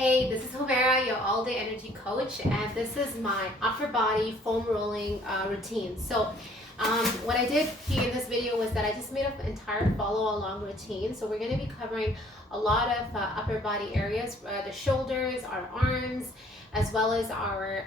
Hey, this is Homera, your all-day energy coach, and this is my upper body foam rolling routine. What I did here in this video was that I just made up an entire follow-along routine. So we're going to be covering a lot of upper body areas, the shoulders, our arms, as well as our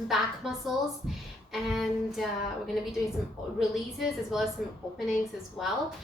back muscles, and we're going to be doing some releases as well as some openings as well.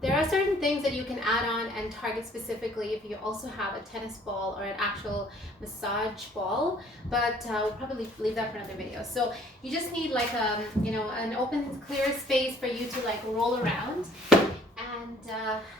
There are certain things that you can add on and target specifically if you also have a tennis ball or an actual massage ball, but we'll probably leave that for another video. So you just need like an open clear space for you to like roll around, and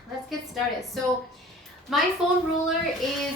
let's get started. So my foam roller is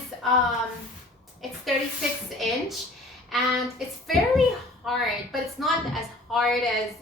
it's 36-inch, and it's fairly hard, but it's not as hard as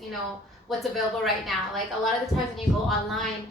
what's available right now. Like a lot of the times when you go online,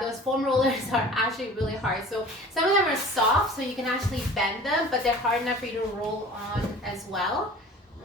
those foam rollers are actually really hard. So some of them are soft, so you can actually bend them, but they're hard enough for you to roll on as well.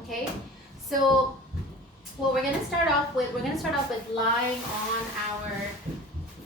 Okay, so what we're gonna start off with, lying on our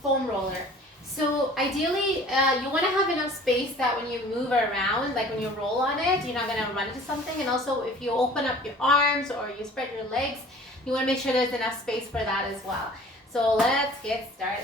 foam roller. So ideally, you want to have enough space that when you move around, like when you roll on it, you're not going to run into something. And also, if you open up your arms or you spread your legs, you want to make sure there's enough space for that as well. So let's get started.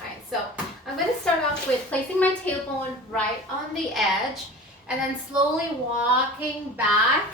All right, so I'm going to start off with placing my tailbone right on the edge, and then slowly walking back,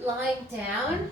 lying down.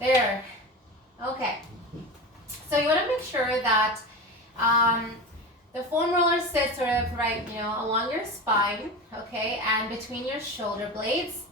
There. Okay. So you want to make sure that the foam roller sits sort of right, along your spine, okay, and between your shoulder blades.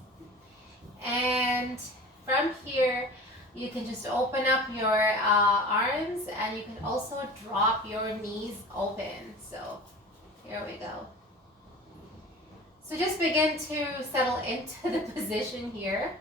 And from here, you can just open up your arms, and you can also drop your knees open. So here we go. So just begin to settle into the position here.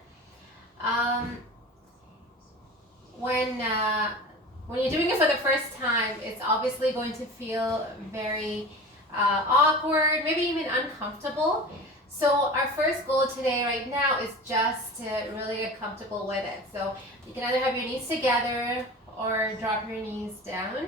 When you're doing it for the first time, it's obviously going to feel very awkward, maybe even uncomfortable. So our first goal today right now is just to really get comfortable with it. So you can either have your knees together or drop your knees down.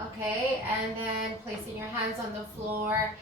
Okay, and then placing your hands on the floor,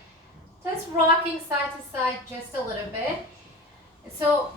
just rocking side to side just a little bit. So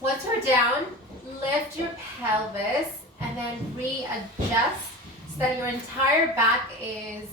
once you're down, lift your pelvis and then readjust so that your entire back is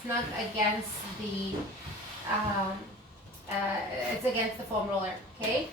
snug against the it's against the foam roller. Okay,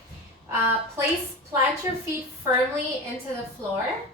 plant your feet firmly into the floor.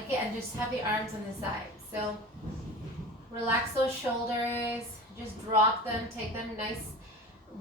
Okay, and just have the arms on the side. So relax those shoulders, just drop them, take them nice,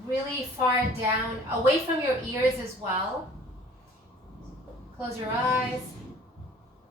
really far down, away from your ears as well. Close your eyes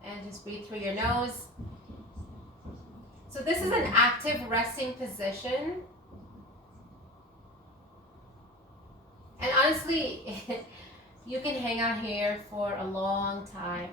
and just breathe through your nose. So this is an active resting position. And honestly, you can hang out here for a long time,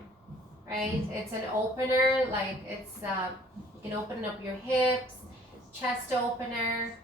right? It's an opener, like you can open up your hips, chest opener,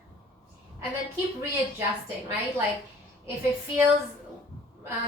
and then keep readjusting, right? Like if it feels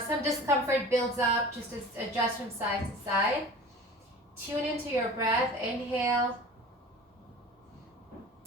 some discomfort builds up, just adjust from side to side. Tune into your breath. Inhale,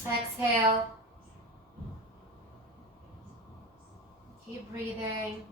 exhale. Keep breathing.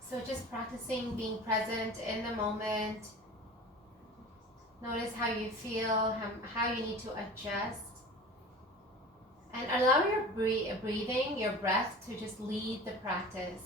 So just practicing being present in the moment. Notice how you feel, how you need to adjust. And allow your breathing, your breath, to just lead the practice.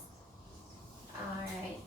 All right.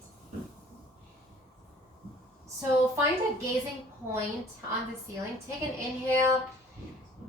So find a gazing point on the ceiling. Take an inhale,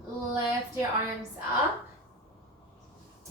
lift your arms up,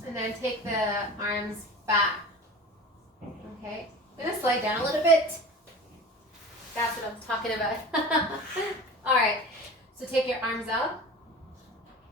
and then take the arms back. Okay, I'm gonna slide down a little bit. That's what I'm talking about. All right, so take your arms up,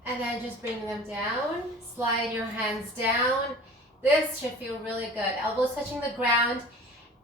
and then just bring them down. Slide your hands down. This should feel really good. Elbows touching the ground.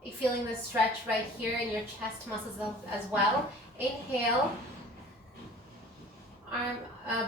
You're feeling the stretch right here in your chest muscles as well. Inhale.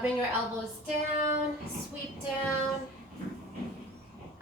Bring your elbows down. Sweep down.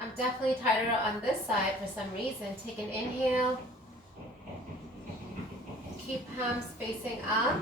I'm definitely tighter on this side for some reason. Take an inhale. Keep palms facing up.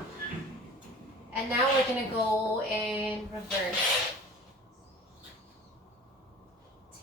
And now we're gonna go in reverse.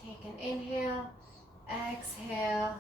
Take an inhale, exhale.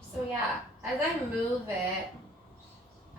So yeah, as I move it,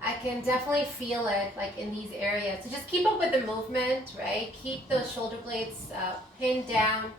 I can definitely feel it like in these areas. So just keep up with the movement, right? Keep those shoulder blades pinned down.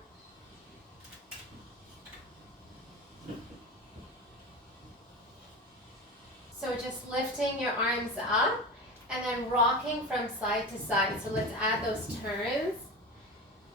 So just lifting your arms up and then rocking from side to side. So let's add those turns.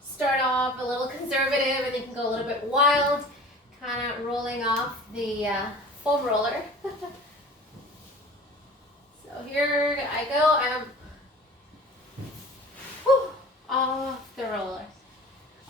Start off a little conservative and you can go a little bit wild, kind of rolling off the foam roller. So here I go, I'm off the roller.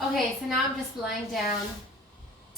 Okay, so now I'm just lying down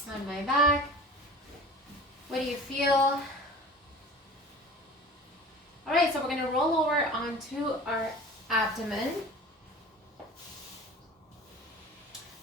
on my back. What do you feel? All right, so we're gonna roll over onto our abdomen.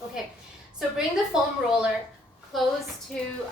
Okay, so bring the foam roller close to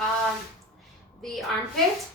the armpit,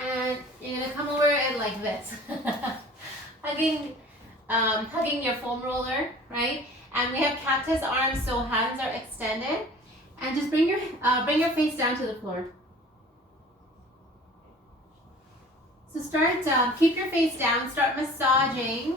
and you're gonna come over and like this, hugging your foam roller, right? And we have cactus arms, so hands are extended, and just bring your face down to the floor. So start, keep your face down, start massaging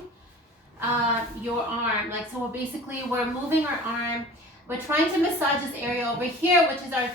your arm. Like, so we're moving our arm. We're trying to massage this area over here, which is our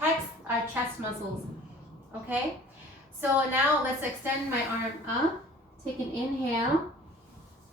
pecs, our chest muscles, okay? So now let's extend my arm up. Take an inhale,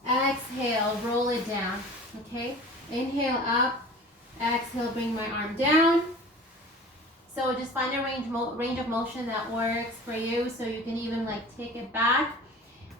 exhale, roll it down, okay? Inhale up, exhale, bring my arm down. So just find a range of motion that works for you, so you can even like take it back.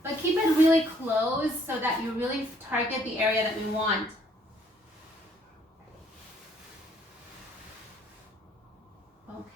But keep it really close so that you really target the area that we want.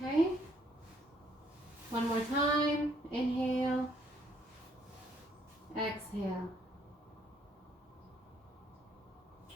Okay. One more time. Inhale. Exhale.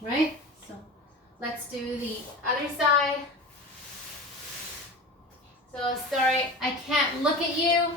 Right? So let's do the other side. So sorry, I can't look at you.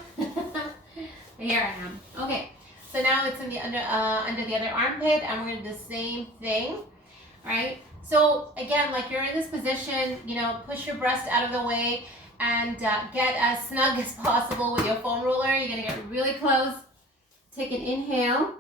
Here I am. Okay. So now it's in the under the other armpit, and we're gonna do the same thing, right? So again, like you're in this position, you know, push your breast out of the way and get as snug as possible with your foam roller. You're gonna get really close. Take an inhale,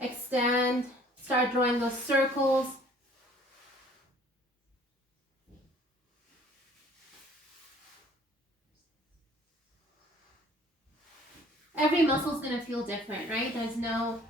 extend, start drawing those circles. Every muscle is going to feel different, right? There's no,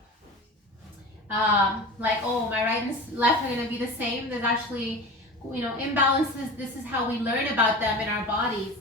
like, oh, my right and left are going to be the same. There's actually, you know, imbalances. This is how we learn about them in our bodies.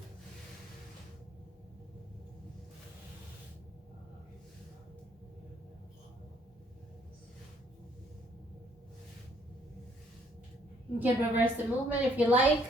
You can reverse the movement if you like.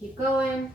Keep going.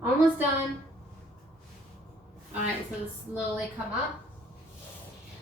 Almost done. All right, so slowly come up.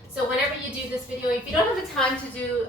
So whenever you do this video, if you don't have the time to do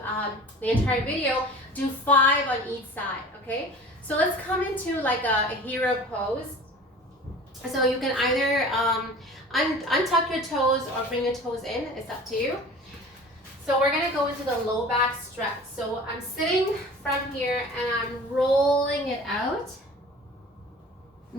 the entire video, do 5 on each side, okay? So let's come into like a hero pose. So you can either untuck your toes or bring your toes in. It's up to you. So we're gonna go into the low back stretch. So I'm sitting from here and I'm rolling it out.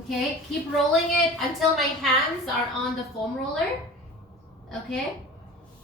Okay, keep rolling it until my hands are on the foam roller. Okay,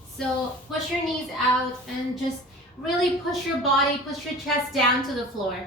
so push your knees out and just really push your body, push your chest down to the floor.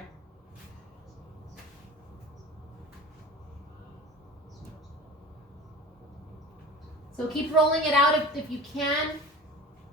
So keep rolling it out if you can.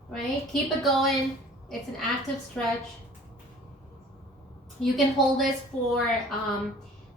Right? Keep it going. It's an active stretch. You can hold this for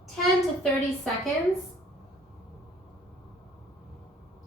10 to 30 seconds.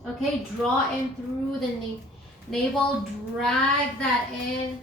Okay, draw in through the navel, drag that in,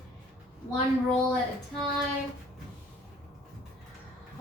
one roll at a time.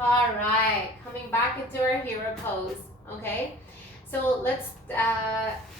All right, coming back into our hero pose, okay? So let's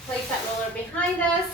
place that roller behind us.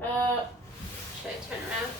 Should I turn around?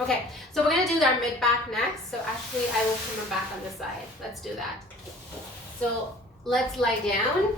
Okay, so we're gonna do our mid back next. So actually I will come back on the side. Let's do that. So let's lie down.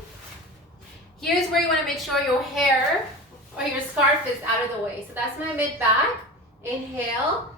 Here's where you wanna make sure your hair or your scarf is out of the way. So that's my mid back. Inhale,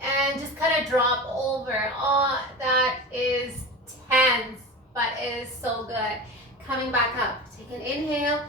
and just kind of drop over. Oh, that is tense, but it is so good. Coming back up. Take an inhale.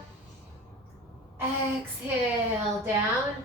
Exhale, down.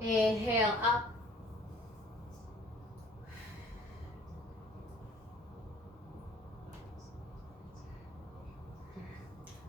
Inhale, up.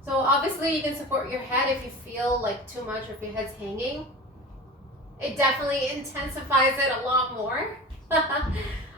So obviously you can support your head if you feel like too much or if your head's hanging. It definitely intensifies it a lot more. All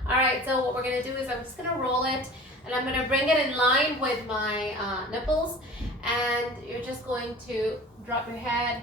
right, so what we're gonna do is I'm just gonna roll it and I'm gonna bring it in line with my nipples, and you're just going to drop your head,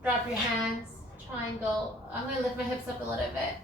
drop your hands, triangle. I'm gonna lift my hips up a little bit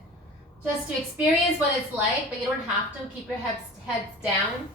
just to experience what it's like, but you don't have to. Keep your heads down.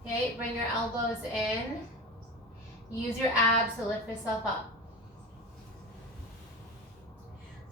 Okay, bring your elbows in. Use your abs to lift yourself up.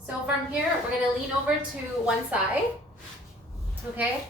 So from here, we're gonna lean over to one side, okay?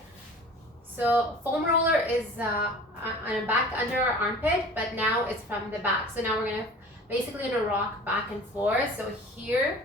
So foam roller is on the back under our armpit, but now it's from the back. So now we're gonna basically gonna rock back and forth. So here,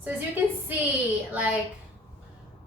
so as you can see, like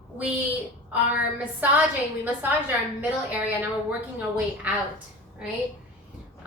we massaged our middle area, now we're working our way out, right?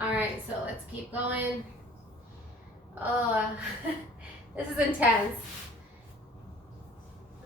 All right, so let's keep going. Oh, this is intense.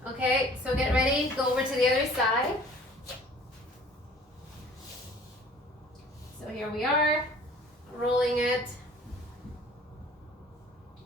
Okay, so get ready, go over to the other side. So here we are, rolling it,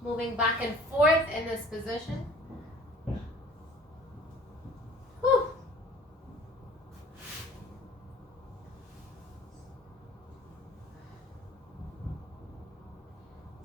moving back and forth in this position. Whew.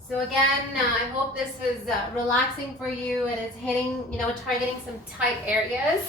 So again, I hope this is relaxing for you and it's hitting, targeting some tight areas.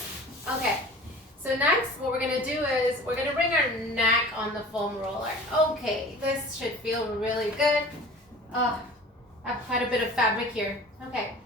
Okay, so next what we're gonna do is we're gonna bring our neck on the foam roller. Okay, this should feel really good. Oh, I have quite a bit of fabric here. Okay,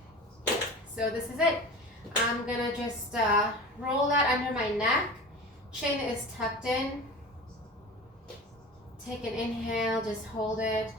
so this is it. I'm gonna just roll that under my neck. Chin is tucked in. Take an inhale, just hold it.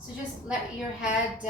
So just let your head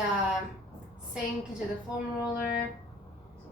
sink into the foam roller.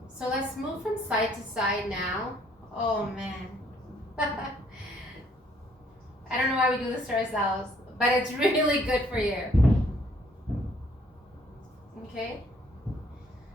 So let's move from side to side now. Oh man. I don't know why we do this to ourselves, but it's really good for you. Okay?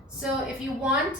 So if you want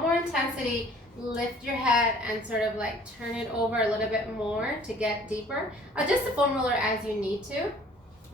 more intensity, lift your head and sort of like turn it over a little bit more to get deeper. Adjust the foam roller as you need to.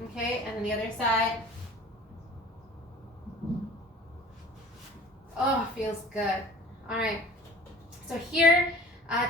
Okay, and then the other side. Oh, feels good. All right, so here,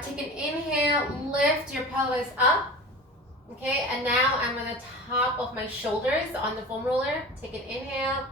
take an inhale, lift your pelvis up. Okay, and now I'm on the top of my shoulders on the foam roller. Take an inhale.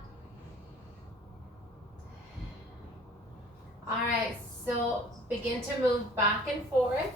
All right, so begin to move back and forth.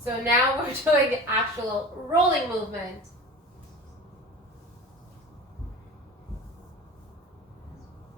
So now we're doing actual rolling movement.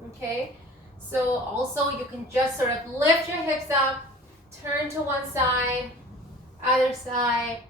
Okay, so also you can just sort of lift your hips up, turn to one side, other side,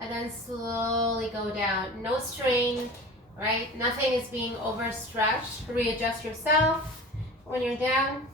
and then slowly go down. No strain, right? Nothing is being overstretched. Readjust yourself when you're down.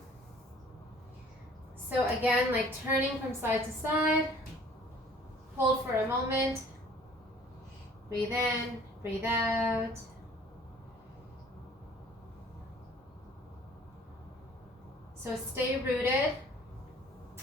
So again, like turning from side to side. Hold for a moment. Breathe in, breathe out. So stay rooted.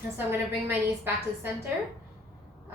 And so I'm going to bring my knees back to the center.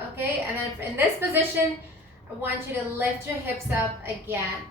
Okay, and then in this position, I want you to lift your hips up again.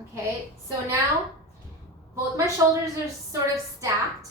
Okay, so now both my shoulders are sort of stacked.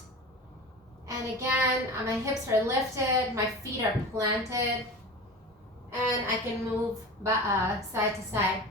And again, my hips are lifted, my feet are planted. And I can move side to side.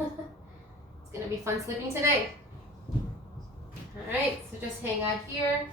It's gonna be fun sleeping tonight. All right, so just hang out here.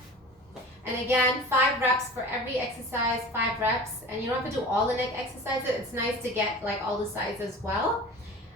And again, 5 reps for every exercise, 5 reps. And you don't have to do all the neck exercises. It's nice to get like all the sides as well.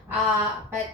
But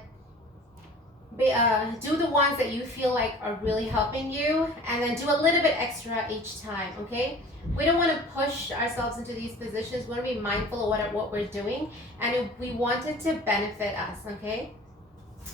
do the ones that you feel like are really helping you, and then do a little bit extra each time, okay? We don't want to push ourselves into these positions. We want to be mindful of what we're doing, and we want it to benefit us, okay?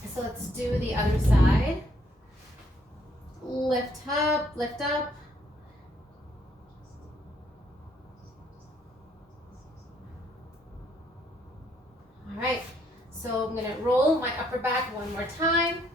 So let's do the other side. Lift up, lift up. All right, so I'm gonna roll my upper back one more time.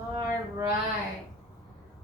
All right,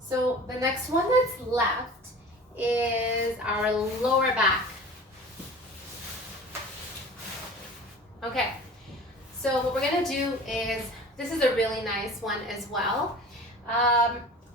so the next one that's left is our lower back. Okay, so what we're gonna do is, this is a really nice one as well.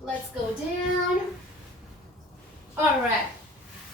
Let's go down. All right.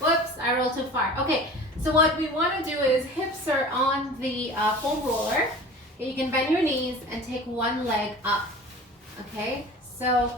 Whoops, I rolled too far. Okay, so what we want to do is hips are on the foam roller. You can bend your knees and take one leg up. Okay, so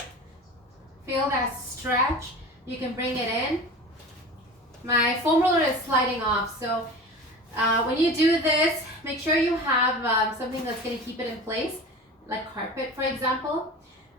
feel that stretch. You can bring it in. My foam roller is sliding off, so when you do this, make sure you have something that's going to keep it in place, like carpet, for example.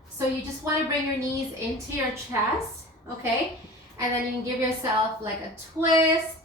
So you just want to bring your knees into your chest, okay? And then you can give yourself like a twist.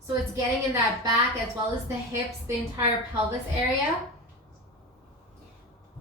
So it's getting in that back as well as the hips, the entire pelvis area.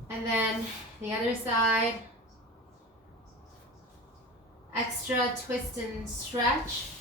And then the other side. Extra twist and stretch.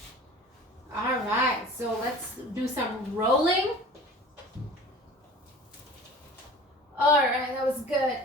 All right, so let's do some rolling. All right, that was good.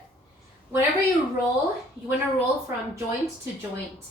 Whenever you roll, you want to roll from joint to joint.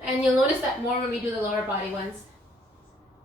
And you'll notice that more when we do the lower body ones.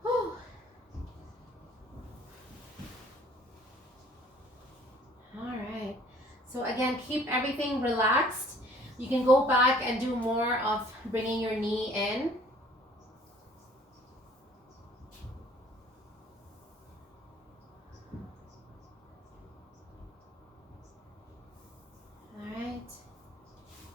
Whew. All right. So again, keep everything relaxed. You can go back and do more of bringing your knee in.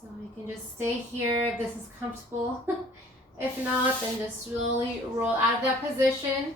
So you can just stay here if this is comfortable. If not, then just slowly roll out of that position.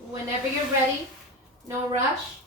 Whenever you're ready, no rush.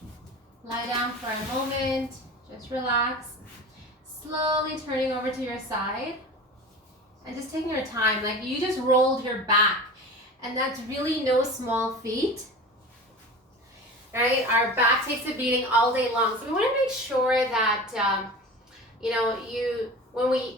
Lie down for a moment, just relax. Slowly turning over to your side and just taking your time. Like you just rolled your back, and that's really no small feat. Right? Our back takes a beating all day long. So we want to make sure that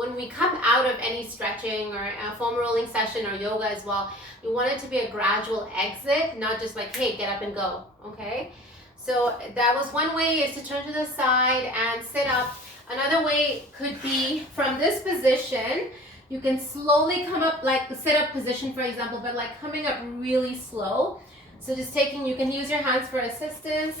when we come out of any stretching or a foam rolling session or yoga as well, we want it to be a gradual exit, not just like, hey, get up and go, okay? So that was one way, is to turn to the side and sit up. Another way could be from this position, you can slowly come up, like the sit-up position, for example, but like coming up really slow. So just you can use your hands for assistance.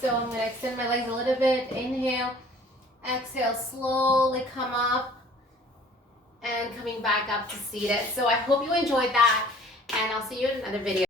So I'm gonna extend my legs a little bit, inhale. Exhale, slowly come up and coming back up to seated. So I hope you enjoyed that, and I'll see you in another video.